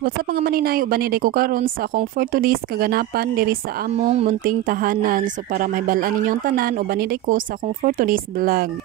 What's up mga maninay, uban ko karon sa akong for today's kaganapan diri sa among munting tahanan. So para may balaan ninyong tanan, uban ko sa akong for today's vlog.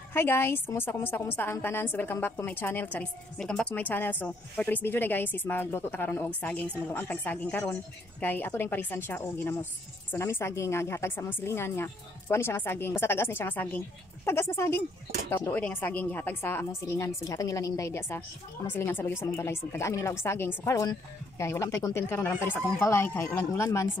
Hi guys, kumusta ang tanan? So welcome back to my channel, Charis. Welcome back to my channel. So for today's video day guys is magluto ta karon og saging. So magluto ang tag saging karon kay ato ding parisan siya og ginamos. So nami saging nga gihatag sa among silingan niya. Kuan ni siya nga saging, basta tagas ni siya nga saging. Tagas na saging. Taw doy nga saging gihatag sa among silingan. So gihatag nila ni Inday dia sa among silingan sa luyo sa among balay. So tagaan nila og saging. So karon kay wala tay content karon naram sa akong balay kay ulan-ulan man. So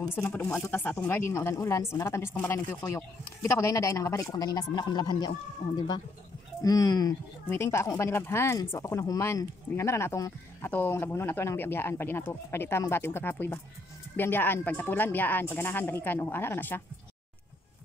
gusto na pud umuadto ta sa atong garden nga ulan-ulan. So naratan sa akong balay nagkuyok-kuyok. Bitaw kagay na day nang labad ko kanina sa muna akong labhan dia. Oh, di ba? Waiting pa akong uban nilabhan. So ako na human. Nga na atong labunon ato nang biyaan padi nato. Padi ta magbati og kakapoy ba. Biyaan pag tapulan biyaan, pag ganahan balikan o ana ra na siya.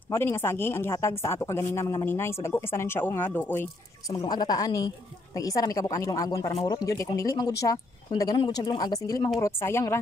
Mao din nga saging ang gihatag sa ato kaganina mga maninay. So dago kistanan siya o nga dooy. So maglungag rataan ni. Tag isa ra mi kabuk ani agon para mahurot gyud kay kung dili man gud siya. Kung daganan man gud siya lungag basin dili mahurot sayang ra.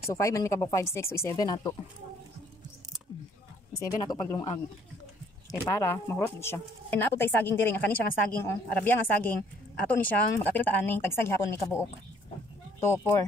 So 5 man mi kabuk 5 6 so 7 nato. 7 nato paglungag. Kay para mahurot gid siya. And ato tay saging diri nga kani siya nga saging Arabia nga saging. Ato ni siyang mag-apil ta ani tagsag hapon mi kabuok. 2 4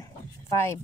5.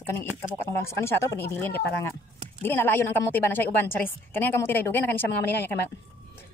So kaning 8 kabuk atong lang. So kani siya ato pud ibilin kay para nga dili na layon ang kamuti ba na siya uban charis. Kani ang kamuti day dugay na kani siya mga maninay kay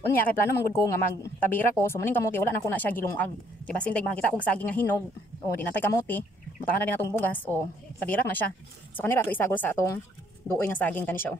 unya kay plano manggud ko nga magtabira ko so maning kamuti wala na ko na siya gilungag. Kay basin day makita og saging nga hinog o di na tay kamuti. Butangan na din atong bugas o tabira na siya. So kanira ato isagol sa atong duoy nga saging kani siya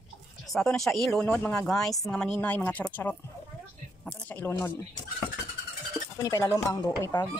So ato na siya ilunod mga guys, mga maninay, mga charot-charot. Ato na siya ilunod. Ato ni pailalom ang duoy pag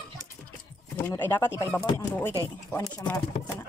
lunod ay dapat ipaibabaw ni ang duoy kay kuan ni siya sana.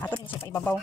Ato ni siya paibabaw.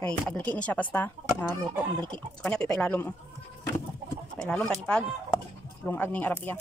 Kay agliki ni siya basta luto ang gliki. So kanya to ipailalom Pailalom tani pag lungag ning Arabia.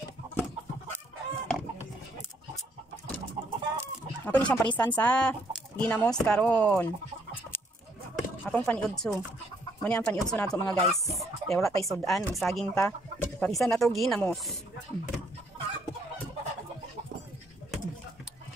Ato ni siyang parisan sa ginamos karon. Atong paniudso. Mani ang paniudso nato mga guys. Kaya wala tay sudan, saging ta. Parisan nato ginamos.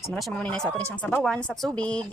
Simula siya mga maninay sa ato ni siyang sabawan sa tubig.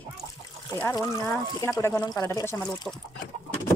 Kaya aron nga, di ka na to daganon para dali ra siya maluto.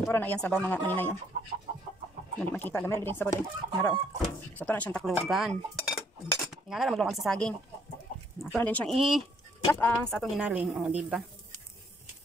Tora na yan sabaw mga maninay. Hindi makita, lamay din sabaw din. Ngara oh. So ito na siyang taklugan. Nga na maglungag sa saging. Ito na din siyang i-takang sa atong hinaling. O, diba?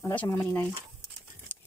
Ano siya mga maninay.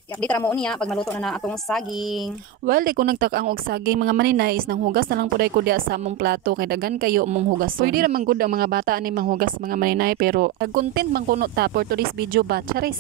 I-update ra mo niya pag maluto na atong saging. Well, di ko nagtak-ang og saging mga maninay is nang hugas na lang puday ko diya sa among plato kay dagan kayo mong hugas. Pwede ra man gud ang mga bata ani manghugas mga maninay pero nag-content man kuno ta for today's video ba charis.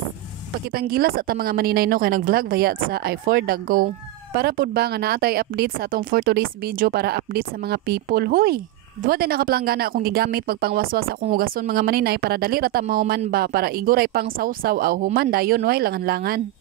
Pakitang gilas at mga maninay no kay nag-vlog bayat sa i4 the go. Para pud ba nga naatay update sa atong for today's video para update sa mga people. Hoy. Duwa din nakaplangga akong gigamit pagpangwaswas akong hugason mga maninay para dali ra ta mahuman ba para iguray pang sausaw aw human dayon way langan-langan.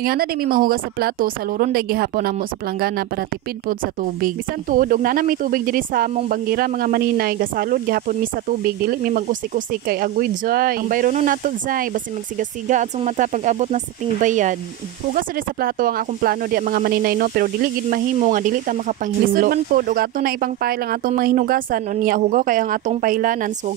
Inga na di mi mahugas sa plato sa luron day gihapon namo sa planggana para tipid pod sa tubig. Bisan tuod og na may tubig diri sa among banggira mga maninay gasalod gihapon mi sa tubig dili mi mag-usik-usik kay agoy jay. Ang bayro no nato jay basi magsiga-siga atong mata pag abot na sa ting bayad. Hugas diri sa plato ang akong plano di mga maninay no pero dili gid mahimo nga dili ta makapanghimlo. Lisod man pod og ato na ipang pile ang atong mga hinugasan unya hugaw kay ang atong pailanan so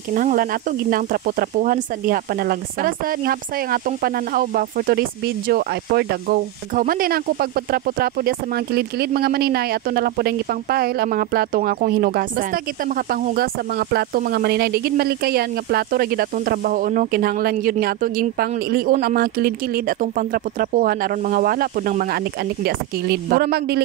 kinahanglan ato gid nang trapo-trapuhan sa diha panalagsa. Para sa nga hapsay ang atong pananaw ba for today's video ay for the go. Aghaman din ako pagpatrapo-trapo diya sa mga kilid-kilid mga maninay ato na lang po dang ipang pile ang mga plato nga akong hinugasan. Basta kita makapanghugas sa mga plato mga maninay digid malikayan nga plato ra gid atong trabaho uno kinahanglan gyud nga ato ging panglion ang mga kilid-kilid atong pangtrapo-trapuhan aron mga wala pud ng mga anik-anik diya sa kilid ba. Mura mag dili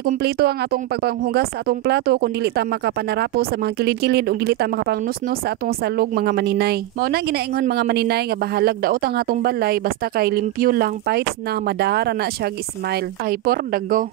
kumpleto ang atong pagpanghugas sa atong plato kung dili ta makapanarapo sa mga kilid-kilid ug dili ta makapangnusnos sa atong salog mga maninay. Mao na ginaingon mga maninay nga bahalag daot ang atong balay basta kay limpyo lang pites na madara na siya smile. Ay por dago.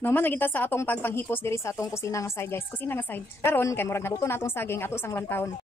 Normal na kita sa atong pagpanghipos diri sa atong kusina nga side guys. Kusina nga side. Karon kay murag naluto na atong saging ato sang lantawon.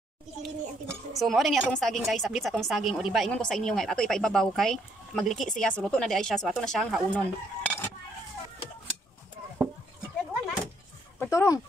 So mao din ni atong saging guys, update sa atong saging o diba ingon ko sa inyo nga ato ipaibabaw kay magliki siya so luto na di ay siya so ato na siyang haunon. Pagturong.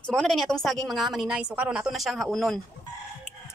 So mao na din ni atong saging mga maninay. So karon ato na siyang haunon.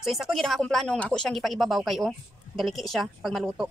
So isa ko gid ang akong plano nga ako siyang gipaibabaw kay daliki siya pag maluto.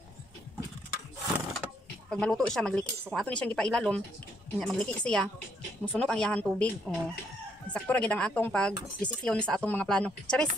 Pag maluto siya magliki. So kung ato ni siyang gipailalom, magliki siya, musunog ang yahan tubig. Sakto ra gid ang atong pag-desisyon sa atong mga plano. Charis.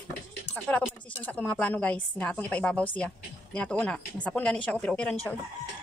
Sakto ra atong pag-desisyon sa atong mga plano guys, nga atong ipaibabaw siya. Di na tuon na. Nasapon gani siya pero okay ra ni siya.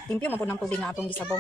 Limpyo man pud ng tubig nga atong gisabaw.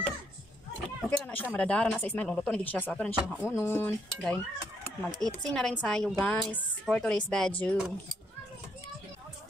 Okay ra na siya, madadara na sa smell. Luto na gid siya. So ato na siya haunon. Guys, mag-eating na rin tayo guys for today's video.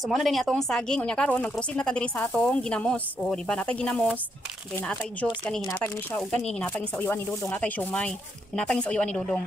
So mo na din atong saging unya karon mag-proceed na ta diri sa atong ginamos. O di ba natay ginamos, di natay juice kani hinatag ni siya ug kani hinatag ni sa uyuan ni Dudong, natay siomay. Hinatag ni sa uyuan ni Dudong.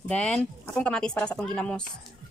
Then atong kamatis para sa atong ginamos.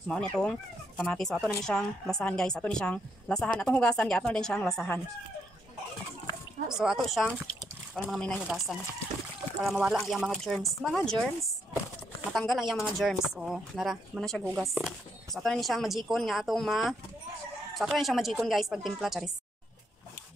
Mao ni atong kamatis. So ato na ni siyang lasahan guys. Ato ni siyang lasahan. Atong hugasan, di ato na din siyang lasahan. So ato siyang para mga minay hugasan. Para mawala ang iyang mga germs. Mga germs. Matanggal ang iyang mga germs. So nara, man na siya hugas. So ato na ni siyang majikon nga atong So ato na siyang majikon guys pag timpla charis.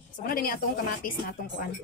So muna din ni atong kamatis na atong kuan.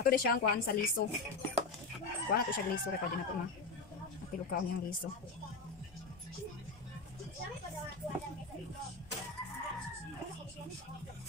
Ato din siyang kuan sa liso. Kuan ato siya liso kay pwede na to ma. Pilukaw niyang liso.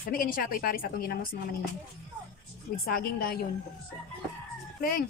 Dami kani siya ito ipari sa atong ginamos mga maninay. With saging dayon. Pleng.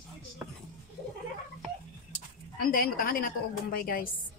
And then butangan din nato og bombay guys.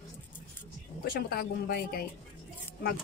Ito siyang butang og bombay kay mag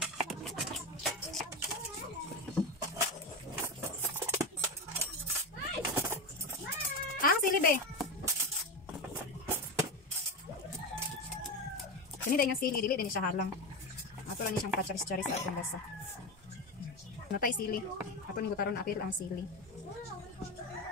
sili be. Kani day nga sili dili din siya halang. Ato lang ni siyang pacharis-charis sa atong lasa. Natay sili. Ato ni butaron apil ang sili.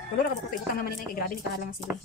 Kulo ra ka buko ibutang naman ni kay grabe ni kahalang ang sili.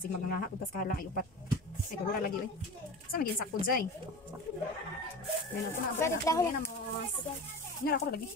Sig magngaha ug tas kahalang ay upat. Ay kulo ra lagi oy. Sa magin sakpod jay. Yan ato na abay na mo. Nya ako lagi.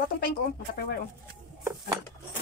Katong peng ko, ang Tupperware oh.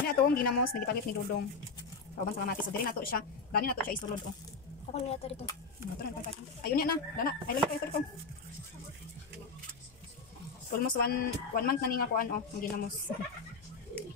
Ini atong ginamos nagipalit ni Dudong. Kauban sa kamatis. So diri nato siya. Dani nato siya isulod oh. Ako niya to dito. Ayun niya na. Dana. Ay lagi kayo ito. Almost one month na ni nga kuan oh, ang ginamos.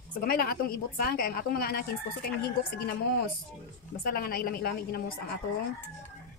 So gamay lang atong ibutsan kay ang atong mga anakin gusto kay higop sa ginamos. Basta lang na ilami-lami ginamos ang atong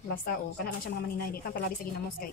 lasa oh. Kana lang siya mga maninay di tang palabi sa ginamos kay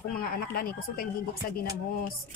akong mga anak dani gusto kay higop sa ginamos.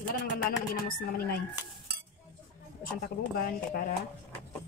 Wala nang lanlanon ang ginamos mga maninay. Siyang takuluban kay para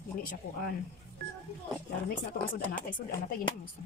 dili siya kuan. Lalo mix na to ang sudan natay ginamos.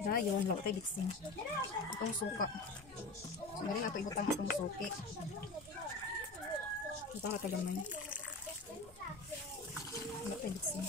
Dayon, lawa tayo gitsing. Itong suka. So, na rin nato ibutang itong suki. Ibutang nato gamay. Lawa tayo gitsing.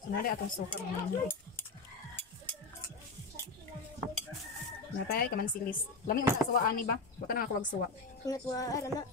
So, na rin atong suka. Natay, kaman silis. Lami ang suwaan ni ba? Buta na ako wagsuwa.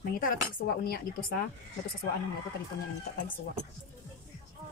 Mangita rat suwa unya dito sa suwaan mo. Ito dito niya mangita tag suwa.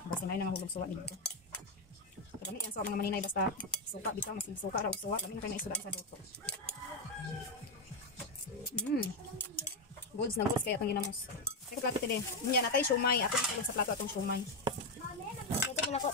Basta nay nang hulog suwa dito. Lami yan suwa mga maninay basta suka bitaw mas suka ra suwa. Lami na kay naisudan sa duto. Goods na goods kay atong ginamos. Kay plato tide. Unya natay siomay. Ato sulod sa plato atong siomay. Ito din ako.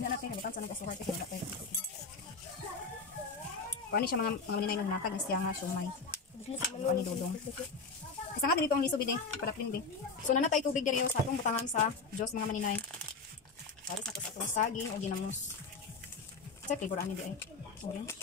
Unya natin kabutan sa nagasuwar kay natay. Kuani siya mga maninay nung natag na siya nga siomay. Kuani Dudong. Isa nga dito ang liso bide, padaplin be. So nanatay tubig diri sa atong butangan sa Dios mga maninay. Para sa atong saging o ginamos. Check flavor ani di ay. Orange.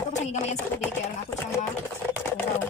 Ito pa gigamayan sa tubig kaya ang ako siya nga uraw.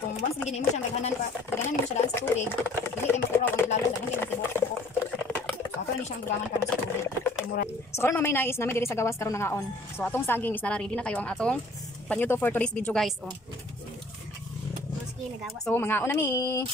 Kung once na ginahin mo siyang gaghanan mo siya daan sa tubig, hindi kayo makuraw ang lalo na hindi masibok. So ako na siyang gagaman karon sa tubig. So karon mamay nais namin diri sa gawas karon nangaon. So atong saging is na ready na kayo ang atong panyuto for today's video guys. Oh. So mangaon na ni.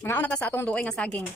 Mangaon na ta sa atong duoy nga saging.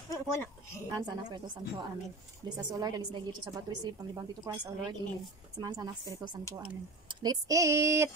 An sana Espiritu Santo amen. Bless us, O Lord, and is the gift of to receive from the bounty to Christ our Lord amen. Samahan sana Espiritu Santo amen. Let's eat.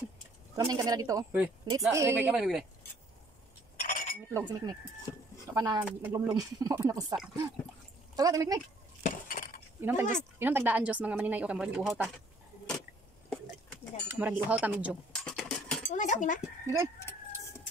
From yung camera dito oh. Let's eat. Itlog si Mikmik. Pa na naglumlum mo na pusa. Tuwa Mikmik. Inom tagdaan Diyos mga maninay o kamurang iuhaw ta. Murang iuhaw ta medyo. Mama daw, di ma? Okay.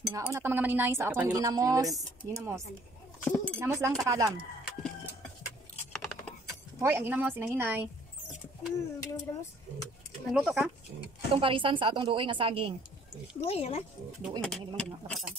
Mga una ta mga maninay sa atong ginamos. Ginamos lang takalam. Hoy, ang ginamos sinahinay. Ginamos. Nagluto ka? Itong parisan sa atong duoy nga saging. Duoy naman. Duoy mo, hindi man napatan.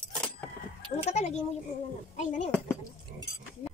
Uno ka lagi mo yung ay nani.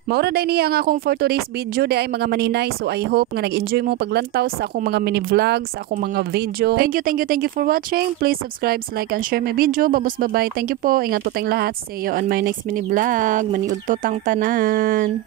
Maura day niya nga akong for today's video day ay mga maninay. So I hope nga nag-enjoy mo paglantaw sa akong mga mini vlogs, sa akong mga video. Thank you for watching. Please subscribe, like, and share my video. Babos bye. Thank you po. Ingat po tayong lahat. See you on my next mini vlog. Maniud to tang tanan.